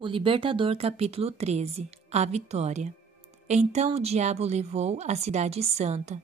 O Libertador, capítulo 13. A vitória. Então o diabo levou a cidade santa,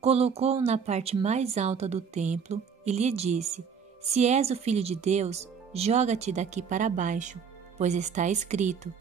colocou-o na parte mais alta do templo e lhe disse: Se és o filho de Deus, joga-te daqui para baixo, pois está escrito: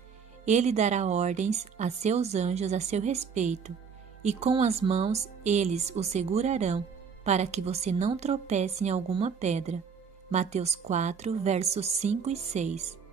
Ele dará ordens a seus anjos a seu respeito, e com as mãos eles o segurarão, para que você não tropece em alguma pedra. Mateus 4, versos 5 e 6.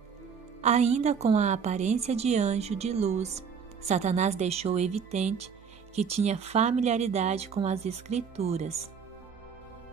Ainda com a aparência de anjo de luz, Satanás deixou evidente que tinha familiaridade com as Escrituras.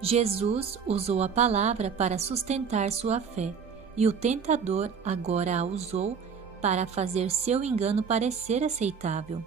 Jesus usou a palavra para sustentar sua fé, e o tentador agora a usou para fazer seu engano parecer aceitável.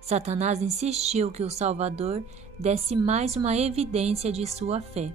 Satanás insistiu que o Salvador desse mais uma evidência de sua fé.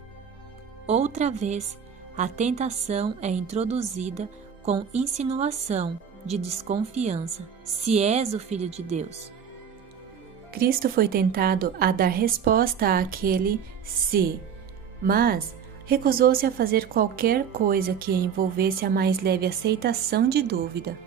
Outra vez, a tentação é introduzida com insinuação de desconfiança, se és o Filho de Deus. Cristo foi tentado a dar resposta àquele se, mas recusou-se a fazer qualquer coisa que envolvesse a mais leve aceitação de dúvida.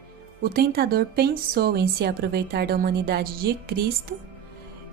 O tentador pensou em se aproveitar da humanidade de Cristo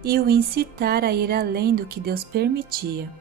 e o incitar a ir além do que Deus permitia.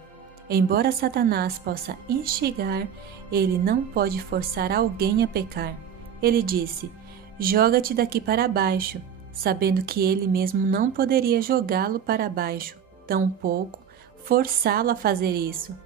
Embora Satanás possa instigar, ele não pode forçar alguém a pecar. Ele disse: Joga-te daqui para baixo, sabendo que ele mesmo não poderia jogá-lo para baixo, tampouco forçá-lo a fazer isso.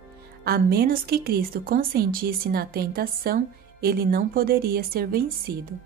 A menos que Cristo consentisse na tentação, ele não poderia ser vencido.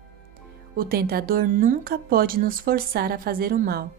O tentador nunca pode nos forçar a fazer o mal.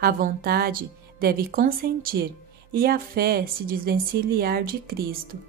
A vontade deve consentir e a fé se desvencilhar de Cristo,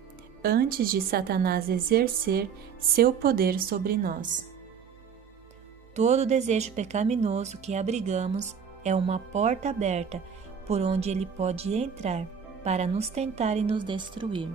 antes de Satanás exercer seu poder sobre nós. Todo desejo pecaminoso que abrigamos é uma porta aberta por onde ele pode entrar para nos tentar e nos destruir.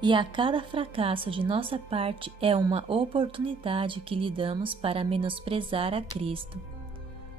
E a cada fracasso de nossa parte é uma oportunidade que lhe damos para menosprezar a Cristo.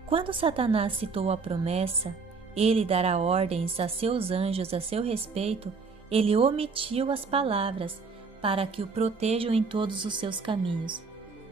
Quando Satanás citou a promessa, ele dará ordens a seus anjos a seu respeito, ele omitiu as palavras para que o protejam em todos os seus caminhos,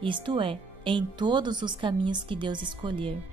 isto é, em todos os caminhos que Deus escolher.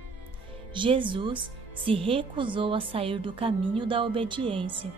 Jesus se recusou a sair do caminho da obediência.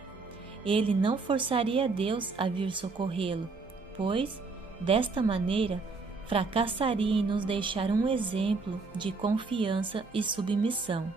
Ele não forçaria Deus a vir socorrê-lo, pois, desta maneira, fracassaria em nos deixar um exemplo de confiança e submissão.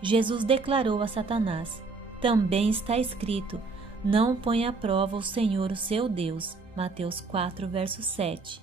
Jesus declarou a Satanás: Também está escrito, não põe à prova o Senhor, o seu Deus. Mateus 4, verso 7.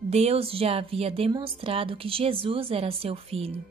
Deus já havia demonstrado que Jesus era seu filho.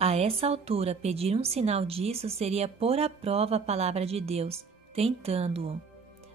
A essa altura, pedir um sinal disso seria pôr à prova a palavra de Deus, tentando-o.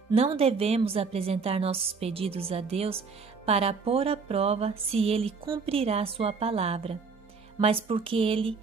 Não devemos apresentar nossos pedidos a Deus para pôr à prova se Ele cumprirá sua palavra, mas porque Ele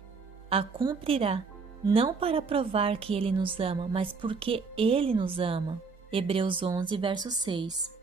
a cumprirá, não para provar que Ele nos ama, mas porque Ele nos ama. Hebreus 11, verso 6.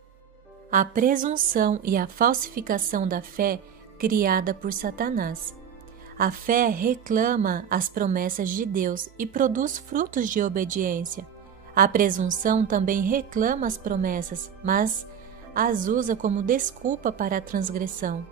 A presunção e a falsificação da fé criada por Satanás. A fé reclama as promessas de Deus e produz frutos de obediência. A presunção também reclama as promessas, mas as usa como desculpa para a transgressão.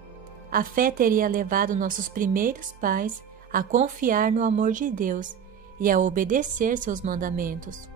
A fé teria levado nossos primeiros pais a confiar no amor de Deus e a obedecer seus mandamentos.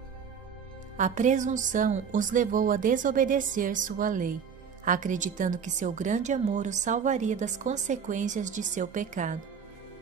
A presunção os levou a desobedecer sua lei, acreditando que seu grande amor os salvaria das consequências de seu pecado.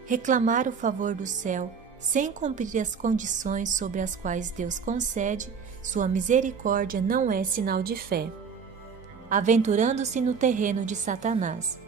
Reclamar o favor do céu sem cumprir as condições sobre as quais Deus concede sua misericórdia não é sinal de fé. Aventurando-se no terreno de Satanás.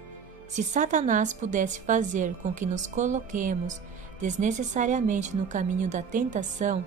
Se Satanás pudesse fazer com que nos coloquemos desnecessariamente no caminho da tentação,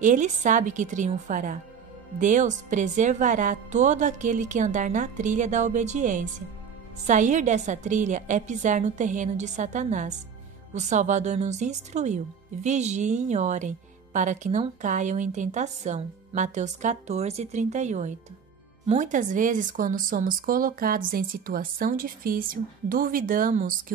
ele sabe que triunfará. Deus preservará todo aquele que andar na trilha da obediência. Sair dessa trilha é pisar no terreno de Satanás. O Salvador nos instruiu: vigiem e orem, para que não caiam em tentação. Mateus 14, 38. Muitas vezes, quando somos colocados em situação difícil, duvidamos que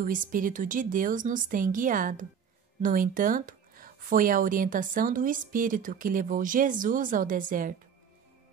o Espírito de Deus nos tem guiado. No entanto, foi a orientação do Espírito que levou Jesus ao deserto.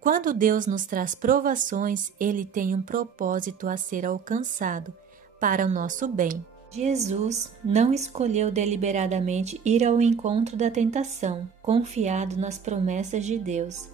Quando Deus nos traz provações, Ele tem um propósito a ser alcançado para o nosso bem. Jesus não escolheu deliberadamente ir ao encontro da tentação, confiado nas promessas de Deus,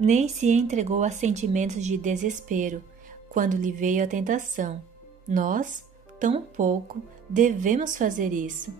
nem se entregou a sentimentos de desespero quando lhe veio a tentação. Nós, tampouco, devemos fazer isso.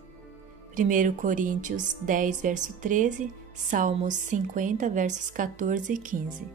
1 Coríntios 10, verso 13, Salmos 50, versos 14 e 15.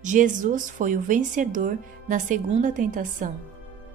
Jesus foi o vencedor na segunda tentação.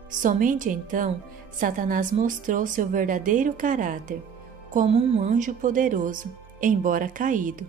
Somente então, Satanás mostrou seu verdadeiro caráter, como um anjo poderoso, embora caído.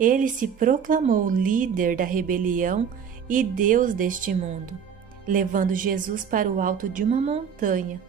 Ele se proclamou líder da rebelião e Deus deste mundo. Levando Jesus para o alto de uma montanha,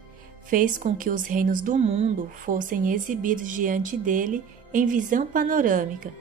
fez com que os reinos do mundo fossem exibidos diante dele em visão panorâmica.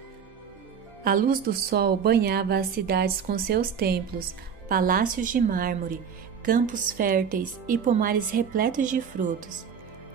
A luz do sol banhava as cidades com seus templos, palácios de mármore, campos férteis e pomares repletos de frutos.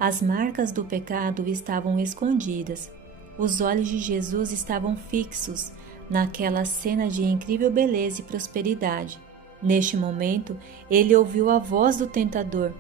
As marcas do pecado estavam escondidas. Os olhos de Jesus estavam fixos naquela cena de incrível beleza e prosperidade. Neste momento, ele ouviu a voz do tentador: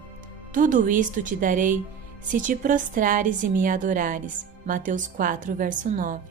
"Tudo isto te darei, se te prostrares e me adorares." Mateus 4, verso 9.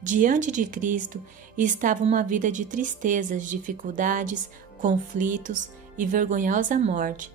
Diante de Cristo estava uma vida de tristezas, dificuldades, conflitos e vergonhosa morte.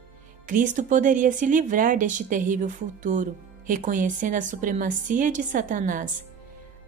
Cristo poderia se livrar deste terrível futuro, reconhecendo a supremacia de Satanás.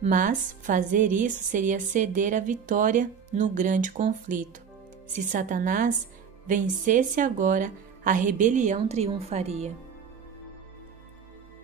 Mas fazer isso seria ceder a vitória no grande conflito. Se Satanás vencesse agora, a rebelião triunfaria.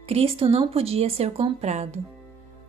Cristo não podia ser comprado.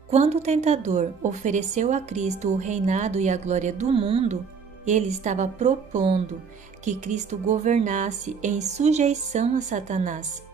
Quando o tentador ofereceu a Cristo o reinado e a glória do mundo, ele estava propondo que Cristo governasse em sujeição a Satanás.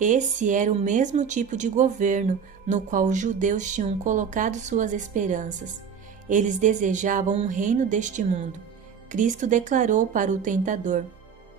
Esse era o mesmo tipo de governo no qual os judeus tinham colocado suas esperanças. Eles desejavam um reino deste mundo. Cristo declarou para o tentador: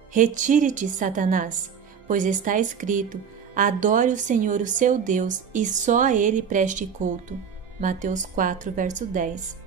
"Retire-te, Satanás, pois está escrito: adore o Senhor, o seu Deus, e só a Ele preste culto." Mateus 4, verso 10.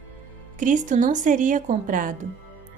Cristo não seria comprado.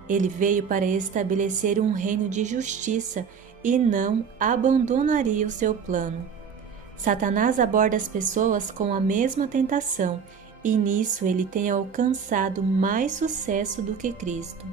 Ele veio para estabelecer um reino de justiça e não abandonaria o seu plano. Satanás aborda as pessoas com a mesma tentação e nisso ele tem alcançado mais sucesso do que Cristo.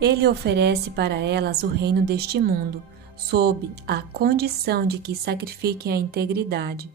Ele oferece para elas o reino deste mundo, sob a condição de que sacrifiquem a integridade,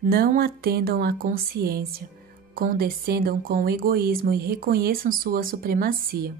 não atendam à consciência, condescendam com o egoísmo e reconheçam sua supremacia.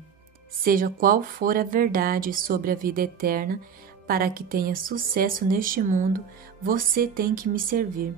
Seja qual for a verdade sobre a vida eterna, para que tenha sucesso neste mundo, você tem que me servir.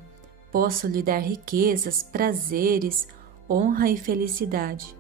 Posso lhe dar riquezas, prazeres, honra e felicidade.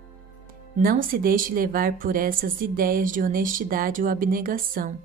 Não se deixe levar por essas ideias de honestidade ou abnegação.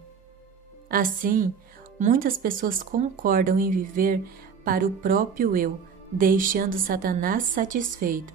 Assim, muitas pessoas concordam em viver para o próprio eu, deixando Satanás satisfeito.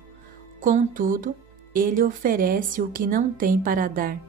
Contudo, ele oferece o que não tem para dar,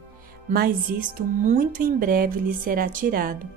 mas isto muito em breve lhe será tirado.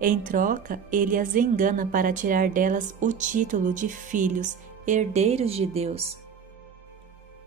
Em troca, ele as engana para tirar delas o título de filhos, herdeiros de Deus.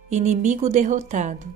Inimigo derrotado.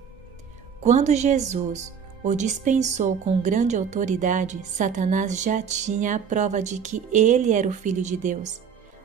Quando Jesus o dispensou com grande autoridade, Satanás já tinha a prova de que ele era o Filho de Deus.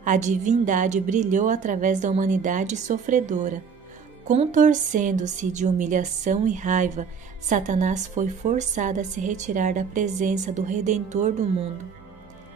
A divindade brilhou através da humanidade sofredora. Contorcendo-se de humilhação e raiva, Satanás foi forçado a se retirar da presença do Redentor do mundo.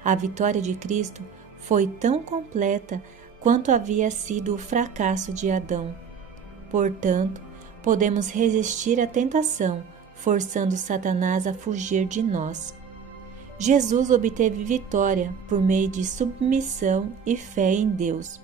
A vitória de Cristo foi tão completa quanto havia sido o fracasso de Adão. Portanto, podemos resistir à tentação, forçando Satanás a fugir de nós. Jesus obteve vitória por meio de submissão e fé em Deus.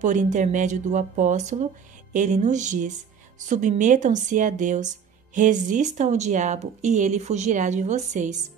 Por intermédio do apóstolo, ele nos diz: submetam-se a Deus, resistam ao diabo e ele fugirá de vocês.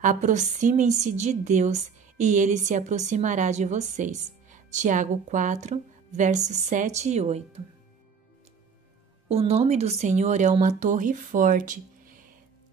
Aproximem-se de Deus e ele se aproximará de vocês. Tiago 4, versos 7 e 8. O nome do Senhor é uma torre forte.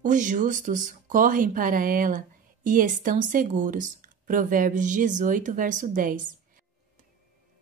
Os justos correm para ela e estão seguros. Provérbios 18, verso 10.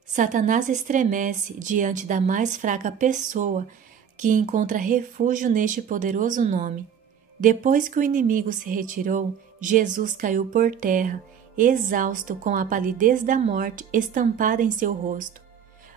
Satanás estremece diante da mais fraca pessoa que encontra refúgio neste poderoso nome. Depois que o inimigo se retirou, Jesus caiu por terra, exausto, com a palidez da morte estampada em seu rosto.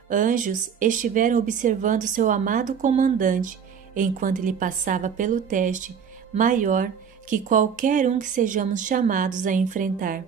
Anjos estiveram observando seu amado comandante enquanto ele passava pelo teste maior que qualquer um que sejamos chamados a enfrentar.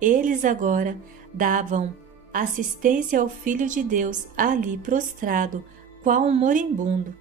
Eles agora davam assistência ao Filho de Deus ali prostrado, qual um moribundo.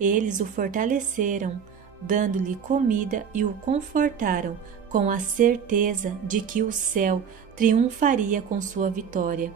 Eles o fortaleceram, dando-lhe comida, e o confortaram com a certeza de que o céu triunfaria com sua vitória.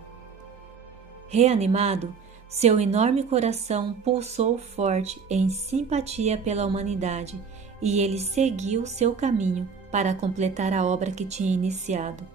Reanimado, seu enorme coração pulsou forte em simpatia pela humanidade, e ele seguiu seu caminho para completar a obra que tinha iniciado.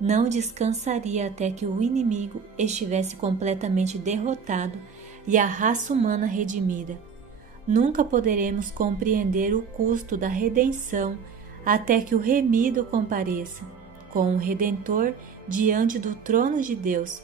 Não descansaria até que o inimigo estivesse completamente derrotado e a raça humana redimida. Nunca poderemos compreender o custo da redenção até que o remido compareça, com o Redentor, diante do trono de Deus.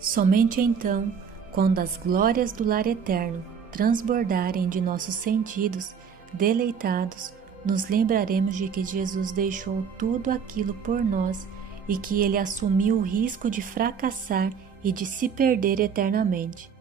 Somente então, quando as glórias do lar eterno transbordarem de nossos sentidos deleitados, nos lembraremos de que Jesus deixou tudo aquilo por nós e que ele assumiu o risco de fracassar e de se perder eternamente.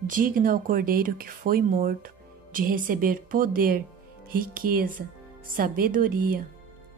Digno é o Cordeiro que foi morto de receber poder, riqueza, sabedoria,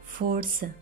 força,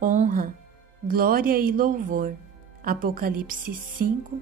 honra, glória e louvor. Apocalipse 5,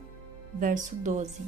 verso 12.